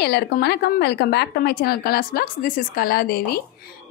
Hi எல்லாருக்கும் வணக்கம். Welcome back to my channel Kalas vlogs. This is Kaladevi.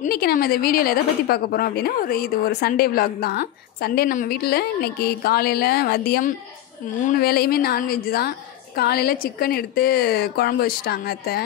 இன்றைக்கி நம்ம இந்த வீடியோவில் எதை பற்றி பார்க்க போகிறோம் அப்படின்னா இது ஒரு சண்டே vlog தான். சண்டே நம்ம வீட்டில் இன்றைக்கி காலையில் மதியம் 3 வேளையுமே நான்வெஜ் தான். காலையில் சிக்கன் எடுத்து குழம்பு வச்சுட்டாங்க அத்தை.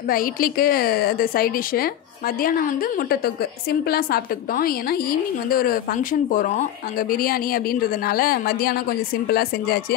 இப்போ இட்லிக்கு அது சைட் டிஷ்ஷு. மத்தியானம் முட்டை தொக்கு சிம்பிளாக சாப்பிட்டுக்கிட்டோம். ஏன்னா ஈவினிங் ஒரு ஃபங்க்ஷன் போகிறோம், அங்கே பிரியாணி அப்படின்றதுனால மத்தியானம் கொஞ்சம் சிம்பிளாக செஞ்சாச்சு.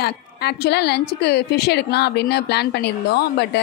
ஆக்சுவலாக லஞ்சுக்கு ஃபிஷ் எடுக்கலாம் அப்படின்னு பிளான் பண்ணியிருந்தோம். பட்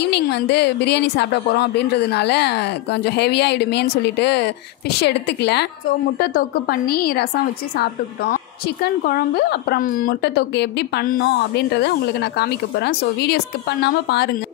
ஈவினிங் பிரியாணி சாப்பிட போகிறோம் அப்படின்றதுனால கொஞ்சம் ஹெவியாகிடுமேன்னு சொல்லிட்டு ஃபிஷ் எடுத்துக்கல. ஸோ முட்டை தொக்கு பண்ணி ரசம் வச்சு சாப்பிட்டுக்கிட்டோம். சிக்கன் குழம்பு அப்புறம் முட்டை தொக்கு எப்படி பண்ணோம் அப்படின்றத உங்களுக்கு நான் காமிக்க போகிறேன். ஸோ வீடியோ ஸ்கிப் பண்ணாமல் பாருங்கள்.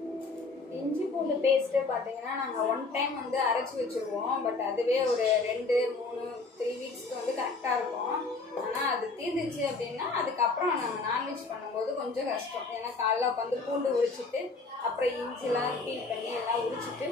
இஞ்சி பூண்டு பேஸ்ட்டு பார்த்தீங்கன்னா நாங்கள் ஒன் டைம் அரைச்சி வச்சுருவோம். பட் அதுவே ஒரு 2-3-3 வீக்ஸ்க்கு கரெக்டாக இருக்கும். ஆனால் அது தீர்ந்துச்சு அப்படின்னா அதுக்கப்புறம் நாங்கள் நான்வெஜ் பண்ணும்போது கொஞ்சம் கஷ்டம். ஏன்னா காலைல உட்காந்து பூண்டு உரிச்சிட்டு அப்புறம் இஞ்சிலாம் பீல் பண்ணி எல்லாம் உரிச்சிட்டு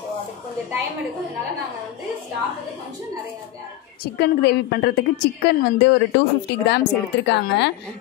ஸோ அதுக்கு கொஞ்சம் டைம் எடுக்கும். அதனால நாங்கள் ஸ்டாஃபுக்கு கொஞ்சம் நிறையா சிக்கன் கிரேவி பண்ணுறதுக்கு சிக்கன் ஒரு 250 கிராம்ஸ் எடுத்திருக்காங்க.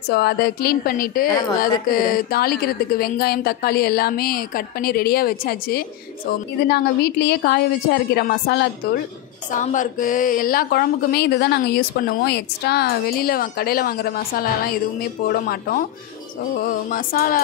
ஸோ அதை க்ளீன் பண்ணிவிட்டு அதுக்கு தாளிக்கிறதுக்கு வெங்காயம் தக்காளி எல்லாமே கட் பண்ணி ரெடியாக வச்சாச்சு. ஸோ இது நாங்கள் வீட்லேயே காய வச்சு அரைக்கிற மசாலாத்தூள். சாம்பாருக்கு எல்லா குழம்புக்குமே இது தான் நாங்கள் யூஸ் பண்ணுவோம். எக்ஸ்ட்ரா வெளியில் கடையில் வாங்குகிற மசாலாலாம் எதுவுமே போட மாட்டோம். ஸோ மசாலா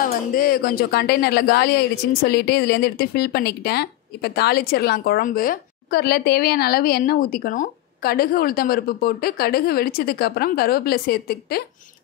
கொஞ்சம் கண்டெய்னரில் காலி ஆகிடுச்சின்னு சொல்லிவிட்டு இதுலேருந்து எடுத்து ஃபில் பண்ணிக்கிட்டேன். இப்போ தாளிச்சிடலாம் குழம்பு. குக்கரில் தேவையான அளவு எண்ணெய் ஊற்றிக்கணும். கடுகு உளுத்தம்பருப்பு போட்டு கடுகு வெடிச்சதுக்கப்புறம் கருவேப்பிலை சேர்த்துக்கிட்டு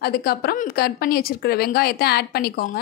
அதுக்கப்புறம் கட் பண்ணி வச்சுருக்கிற வெங்காயத்தை ஆட் பண்ணிக்கோங்க.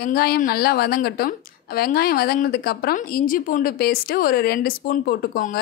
வெங்காயம் நல்லா வதங்கட்டும். வெங்காயம் வதங்கினதுக்கப்புறம் இஞ்சி பூண்டு பேஸ்ட்டு ஒரு 2 ஸ்பூன் போட்டுக்கோங்க.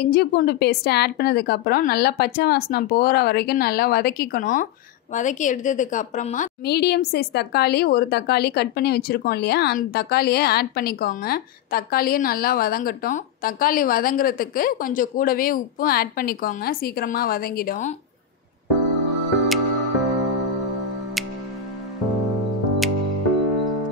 இஞ்சி பூண்டு பேஸ்ட்டை ஆட் பண்ணதுக்கப்புறம் நல்லா பச்சை வாசனம் போகிற வரைக்கும் நல்லா வதக்கிக்கணும். வதக்கி எடுத்ததுக்கப்புறமா மீடியம் சைஸ் தக்காளி, ஒரு தக்காளி கட் பண்ணி வச்சுருக்கோம் இல்லையா, அந்த தக்காளியை ஆட் பண்ணிக்கோங்க. தக்காளியை நல்லா வதங்கட்டும். தக்காளி வதங்குறதுக்கு கொஞ்சம் கூடவே உப்பும் ஆட் பண்ணிக்கோங்க, சீக்கிரமாக வதங்கிடும்.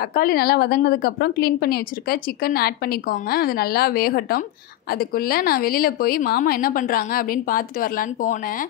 தக்காளி நல்லா வதங்கினதுக்கப்புறம் க்ளீன் பண்ணி வச்சுருக்க சிக்கன் ஆட் பண்ணிக்கோங்க. அது நல்லா வேகட்டும். அதுக்குள்ளே நான் வெளியில் போய் மாமா என்ன பண்ணுறாங்க அப்படின்னு பார்த்துட்டு வரலான்னு போனேன்.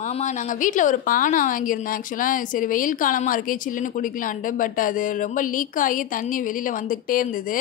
மாமா நாங்கள் வீட்டில் ஒரு பானை வாங்கியிருந்தோம். ஆக்சுவலாக சரி வெயில் காலமாக இருக்கே சில்லுன்னு குடிக்கலான்ட்டு. பட் அது ரொம்ப லீக் ஆகி தண்ணி வெளியில் வந்துக்கிட்டே இருந்தது.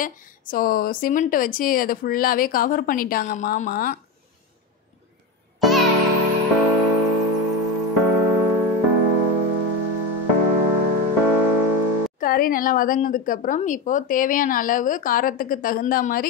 ஸோ சிமெண்ட்டை வச்சு அதை ஃபுல்லாகவே கவர் பண்ணிட்டாங்க மாமா. கறி நல்லா வதங்கினதுக்கப்புறம் இப்போது தேவையான அளவு காரத்துக்கு தகுந்த மாதிரி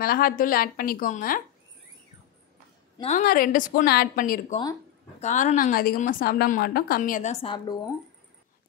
மிளகாத்தூள் ஆட் பண்ணிக்கோங்க. நாங்கள் 2 ஸ்பூன் ஆட் பண்ணியிருக்கோம். காரம் நாங்கள் அதிகமாக சாப்பிட மாட்டோம், கம்மியாக தான் சாப்பிடுவோம்.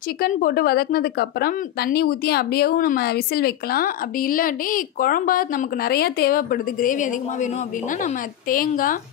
சிக்கன் போட்டு வதக்கினதுக்கப்புறம் தண்ணி ஊற்றி அப்படியேவும் நம்ம விசில் வைக்கலாம். அப்படி இல்லாட்டி குழம்பா நமக்கு நிறையா தேவைப்படுது, கிரேவி அதிகமாக வேணும் அப்படின்னா நம்ம தேங்காய்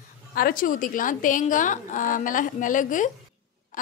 அரைச்சி ஊற்றிக்கலாம். தேங்காய், மிளகு,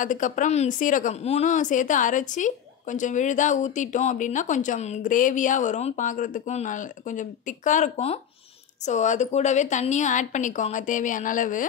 அதுக்கப்புறம் சீரகம் 3ம் சேர்த்து அரைச்சி கொஞ்சம் விழுதாக ஊற்றிட்டோம் அப்படின்னா கொஞ்சம் கிரேவியாக வரும், பார்க்குறதுக்கும் கொஞ்சம் திக்காக இருக்கும். ஸோ அது கூடவே தண்ணியும் ஆட் பண்ணிக்கோங்க தேவையான அளவு.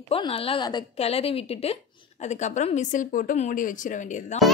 இப்போது நல்லா அதை கிளறி விட்டுட்டு அதுக்கப்புறம் விசில் போட்டு மூடி வச்சிட வேண்டியது தான்.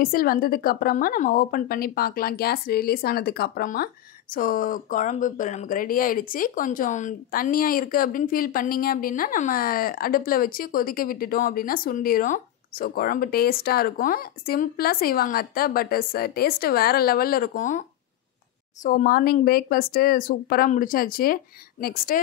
விசில் வந்ததுக்கப்புறமா நம்ம ஓப்பன் பண்ணி பார்க்கலாம், கேஸ் ரிலீஸ் ஆனதுக்கப்புறமா. ஸோ குழம்பு இப்போ நமக்கு ரெடி ஆகிடுச்சு. கொஞ்சம் தண்ணியாக இருக்குது அப்படின்னு ஃபீல் பண்ணிங்க அப்படின்னா நம்ம அடுப்பில் வச்சு கொதிக்க விட்டுட்டோம் அப்படின்னா சுண்டிடும். ஸோ குழம்பு டேஸ்ட்டாக இருக்கும். சிம்பிளாக செய்வாங்க அத்தை, பட் டேஸ்ட்டு வேறு லெவலில் இருக்கும். ஸோ மார்னிங் பிரேக்ஃபாஸ்ட்டு சூப்பராக முடிச்சாச்சு. நெக்ஸ்ட்டு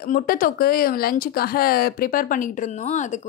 முட்டை தொக்கு லஞ்சுக்காக ப்ரிப்பேர் பண்ணிக்கிட்டு இருந்தோம். அதுக்கு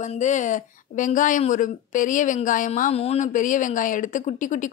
வெங்காயம் ஒரு பெரிய வெங்காயமாக 3 பெரிய வெங்காயம் எடுத்து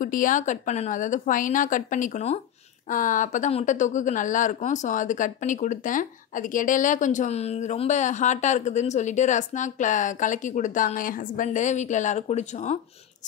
குட்டியாக கட் பண்ணணும். அதாவது ஃபைனாக கட் பண்ணிக்கணும். அப்போ தான் முட்டை தொக்குக்கு நல்லாயிருக்கும். ஸோ அது கட் பண்ணி கொடுத்தேன். அதுக்கு இடையில கொஞ்சம் ரொம்ப ஹாட்டாக இருக்குதுன்னு சொல்லிட்டு ரஸ்னா கலக்கி கொடுத்தாங்க என் ஹஸ்பண்டு. வீட்டில் எல்லோரும் குடித்தோம்.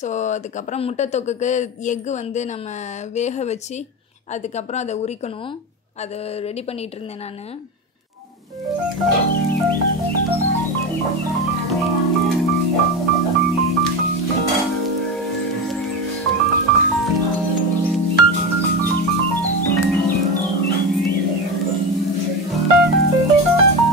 ஸோ அதுக்கப்புறம் முட்டை தொக்குக்கு எக்கு நம்ம வேக வச்சு அதுக்கப்புறம் அதை உரிக்கணும். அதை ரெடி பண்ணிகிட்டு இருந்தேன் நான்.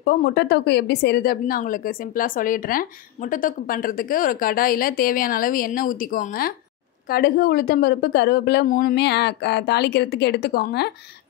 இப்போது முட்டைத்தொக்கு எப்படி செய்கிறது அப்படின்னு நான் உங்களுக்கு சிம்பிளாக சொல்லிடுறேன். முட்டைத்தொக்கு பண்ணுறதுக்கு ஒரு கடாயில் தேவையான அளவு எண்ணெய் ஊற்றிக்கோங்க. கடுகு, உளுத்தம்பருப்பு, கருவேப்பிலை 3மே தாளிக்கிறதுக்கு எடுத்துக்கோங்க.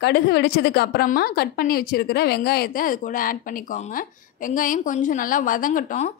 கடுகு வெடித்ததுக்கு அப்புறமா கட் பண்ணி வச்சுருக்கிற வெங்காயத்தை அது கூட ஆட் பண்ணிக்கோங்க. வெங்காயம் கொஞ்சம் நல்லா வதங்கட்டும்.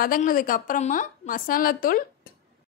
வதங்கினதுக்கு அப்புறமா மசாலாத்தூள்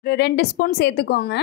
ஒரு 2 ஸ்பூன் சேர்த்துக்கோங்க.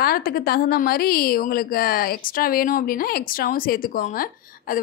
காரத்துக்கு தகுந்த மாதிரி உங்களுக்கு எக்ஸ்ட்ரா வேணும் அப்படின்னா எக்ஸ்ட்ராவும் சேர்த்துக்கோங்க. அது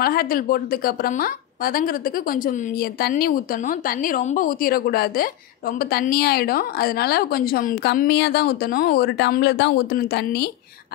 மிளகாத்தூள் போட்டதுக்கப்புறமா வதங்கிறதுக்கு கொஞ்சம் தண்ணி ஊற்றணும். தண்ணி ரொம்ப ஊற்றிடக்கூடாது, ரொம்ப தண்ணியாகிடும். அதனால கொஞ்சம் கம்மியாக தான் ஊற்றணும். 1 டம்ளர் தான் ஊற்றணும் தண்ணி.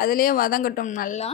அதிலே வதங்கட்டும் நல்லா.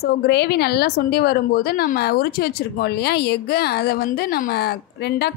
ஸோ கிரேவி நல்லா சுண்டி வரும்போது நம்ம உரித்து வச்சுருக்கோம் இல்லையா எக்கு, அதை நம்ம 2ஆக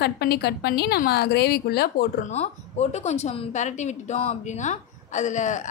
கட் பண்ணி நம்ம கிரேவிக்குள்ளே போட்டுறணும். போட்டு கொஞ்சம் பரட்டி விட்டுட்டோம் அப்படின்னா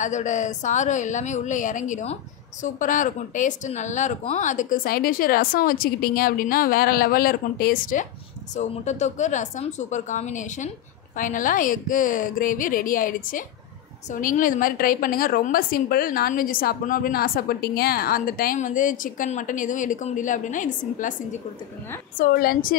அதோட சாறு எல்லாமே உள்ளே இறங்கிடும். சூப்பராக இருக்கும், டேஸ்ட்டு நல்லாயிருக்கும். அதுக்கு சைட் டிஷ்ஷு ரசம் வச்சுக்கிட்டிங்க அப்படின்னா வேறு லெவலில் இருக்கும் டேஸ்ட்டு. ஸோ முட்டைத்தொக்கு ரசம் சூப்பர் காம்பினேஷன். ஃபைனலாக எக்கு கிரேவி ரெடி ஆகிடுச்சு. ஸோ நீங்களும் இது மாதிரி ட்ரை பண்ணுங்கள். ரொம்ப சிம்பிள். நான்வெஜ் சாப்பிடணும் அப்படின்னு ஆசைப்பட்டீங்க, அந்த டைம் சிக்கன் மட்டன் எதுவும் எடுக்க முடியல அப்படின்னா இது சிம்பிளாக செஞ்சு கொடுத்துக்குங்க. ஸோ லஞ்சு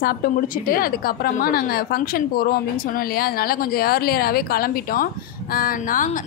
சாப்பிட்டு முடிச்சுட்டு அதுக்கப்புறமா நாங்கள் ஃபங்க்ஷன் போகிறோம் அப்படின்னு சொன்னோம் இல்லையா, அதனால் கொஞ்சம் ஏர்லியராகவே கிளம்பிட்டோம்.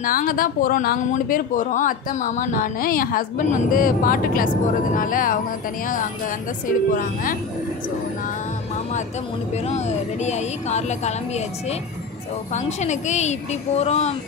நாங்கள் தான் போகிறோம், நாங்கள் 3 பேர் போகிறோம். அத்தை, மாமா, நான். என் ஹஸ்பண்ட் பாட்டு கிளாஸ் போகிறதுனால அவங்க தனியாக அந்த சைடு போகிறாங்க. ஸோ நான், மாமா, அத்தை 3 பேரும் ரெடியாகி காரில் கிளம்பியாச்சு. ஸோ ஃபங்க்ஷனுக்கு இப்படி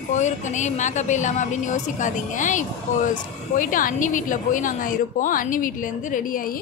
போயிருக்கனே மேக்கப்பே இல்லாமல் அப்படின்னு யோசிக்காதீங்க. இப்போது போயிட்டு அண்ணி வீட்டில் போய் நாங்கள் இருப்போம். அண்ணி வீட்டிலேருந்து ரெடியாகி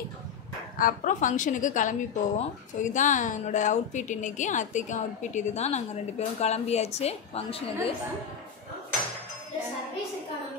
அப்புறம் ஃபங்க்ஷனுக்கு கிளம்பி போவோம். ஸோ இதுதான் என்னோடய அவுட்ஃபிட் இன்றைக்கி. அத்தைக்கும் அவுட்ஃபிட் இது தான். நாங்கள் 2 பேரும் கிளம்பியாச்சு ஃபங்க்ஷனுக்கு.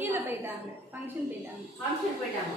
கீழே போயிட்டாங்க, ஃபங்க்ஷன் போயிட்டாங்க.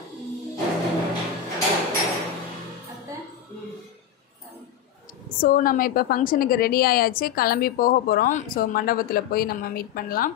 அத்தை ஸோ நம்ம இப்போ ஃபங்க்ஷனுக்கு ரெடி ஆயாச்சு, கிளம்பி போக போகிறோம். ஸோ மண்டபத்தில் போய் நம்ம மீட் பண்ணலாம்.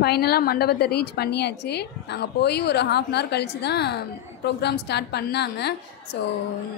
ஃபைனலாக மண்டபத்தை ரீச் பண்ணியாச்சு. நாங்கள் போய் ஒரு 1/2 hour கழித்து தான் ப்ரோக்ராம் ஸ்டார்ட் பண்ணாங்க. ஸோ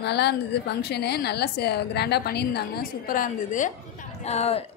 நல்லா இருந்தது ஃபங்க்ஷனு. நல்லா கிராண்டாக பண்ணியிருந்தாங்க, சூப்பராக இருந்தது.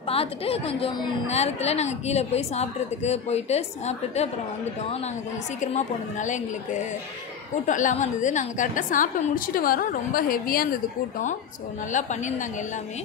பார்த்துட்டு கொஞ்சம் நேரத்தில் நாங்கள் கீழே போய் சாப்பிட்டுட்டு அப்புறம் வந்துட்டோம். நாங்கள் கொஞ்சம் சீக்கிரமாக போனதுனால எங்களுக்கு கூட்டம் இல்லாமல் இருந்தது. நாங்கள் கரெக்டாக சாப்பிட்டு முடிச்சுட்டு வரோம், ரொம்ப ஹெவியாக இருந்தது கூட்டம். ஸோ நல்லா பண்ணியிருந்தாங்க எல்லாமே.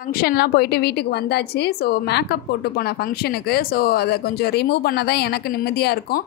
ஃபங்க்ஷன்லாம் போயிட்டு வீட்டுக்கு வந்தாச்சு. ஸோ மேக்கப் போட்டு போன ஃபங்க்ஷனுக்கு. ஸோ அதை கொஞ்சம் ரிமூவ் பண்ணால் தான் எனக்கு நிம்மதியாக இருக்கும்.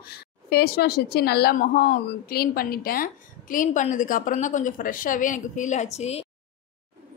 ஃபேஸ் வாஷ் வச்சு நல்லா முகம் க்ளீன் பண்ணிட்டேன். க்ளீன் பண்ணதுக்கு அப்புறம் தான் கொஞ்சம் ஃப்ரெஷ்ஷாகவே எனக்கு ஃபீல் ஆச்சு.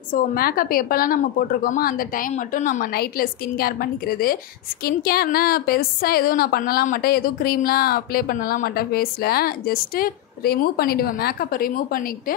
ஸோ மேக்கப் எப்போல்லாம் நம்ம போட்டிருக்கோமோ அந்த டைம் மட்டும் நம்ம நைட்டில் ஸ்கின் கேர் பண்ணிக்கிறது. ஸ்கின் கேர்னால் பெருசாக எதுவும் நான் பண்ணலாம் மாட்டேன், எதுவும் க்ரீம்லாம் அப்ளை பண்ணலாம் மாட்டேன் ஃபேஸில். ஜஸ்ட்டு ரிமூவ் பண்ணிவிடுவேன், மேக்கப்பை ரிமூவ் பண்ணிக்கிட்டு.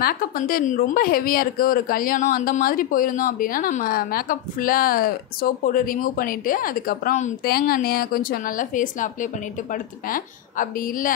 மேக்கப் ரொம்ப ஹெவியாக இருக்குது, ஒரு கல்யாணம் அந்த மாதிரி போயிருந்தோம் அப்படின்னா நம்ம மேக்கப் ஃபுல்லாக சோப் போட்டு ரிமூவ் பண்ணிவிட்டு அதுக்கப்புறம் தேங்காய் எண்ணெயை கொஞ்சம் நல்லா ஃபேஸில் அப்ளை பண்ணிவிட்டு படுத்துப்பேன். அப்படி இல்லை,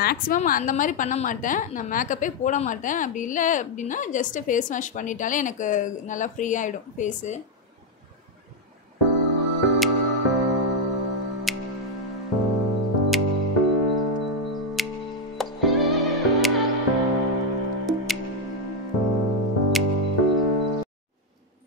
மேக்ஸிமம் அந்த மாதிரி பண்ண மாட்டேன், நான் மேக்கப்பே போட மாட்டேன். அப்படி இல்லை அப்படின்னா ஜஸ்ட்டு ஃபேஸ் வாஷ் பண்ணிட்டாலே எனக்கு நல்லா ஃப்ரீ ஆகிடும் ஃபேஸு.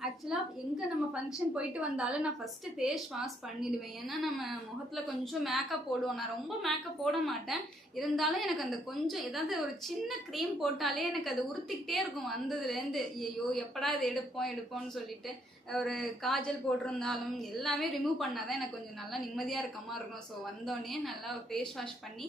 ஆக்சுவலாக எங்கே நம்ம ஃபங்க்ஷன் போயிட்டு வந்தாலும் நான் ஃபஸ்ட்டு ஃபேஸ் வாஷ் பண்ணிடுவேன். ஏன்னா நம்ம முகத்தில் கொஞ்சம் மேக்கப் போடுவோம். நான் ரொம்ப மேக்கப் போட மாட்டேன். இருந்தாலும் எனக்கு அந்த கொஞ்சம் ஏதாவது ஒரு சின்ன க்ரீம் போட்டாலே எனக்கு அது உறுத்திக்கிட்டே இருக்கும் வந்ததுலேருந்து. ஐயோ எப்படா இது எடுப்போம்னு சொல்லிட்டு ஒரு காஜல் போட்டிருந்தாலும் எல்லாமே ரிமூவ் பண்ணாதான் எனக்கு கொஞ்சம் நல்லா நிம்மதியாக இருக்க மாதிரி இருக்கும். ஸோ வந்தோடனே நல்லா ஃபேஸ் வாஷ் பண்ணி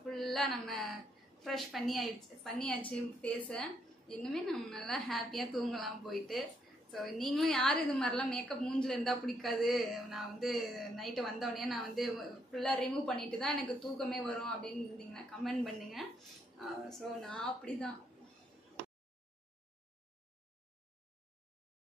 ஃபுல்லாக நம்ம ஃப்ரெஷ் பண்ணியாச்சு ஃபேஸை. இன்னுமே நம்ம நல்லா ஹாப்பியாக தூங்கலாம் போயிட்டு. ஸோ நீங்களும் யார் இது மாதிரிலாம் மேக்கப் மூஞ்சில் இருந்தால் பிடிக்காது, நான் வந்து நைட்டு வந்தோடனே நான் வந்து ஃபுல்லாக ரிமூவ் பண்ணிட்டு தான் எனக்கு தூக்கமே வரும் அப்படின்னு இருந்தீங்கன்னா கமெண்ட் பண்ணுங்கள். ஸோ நான் அப்படி தான்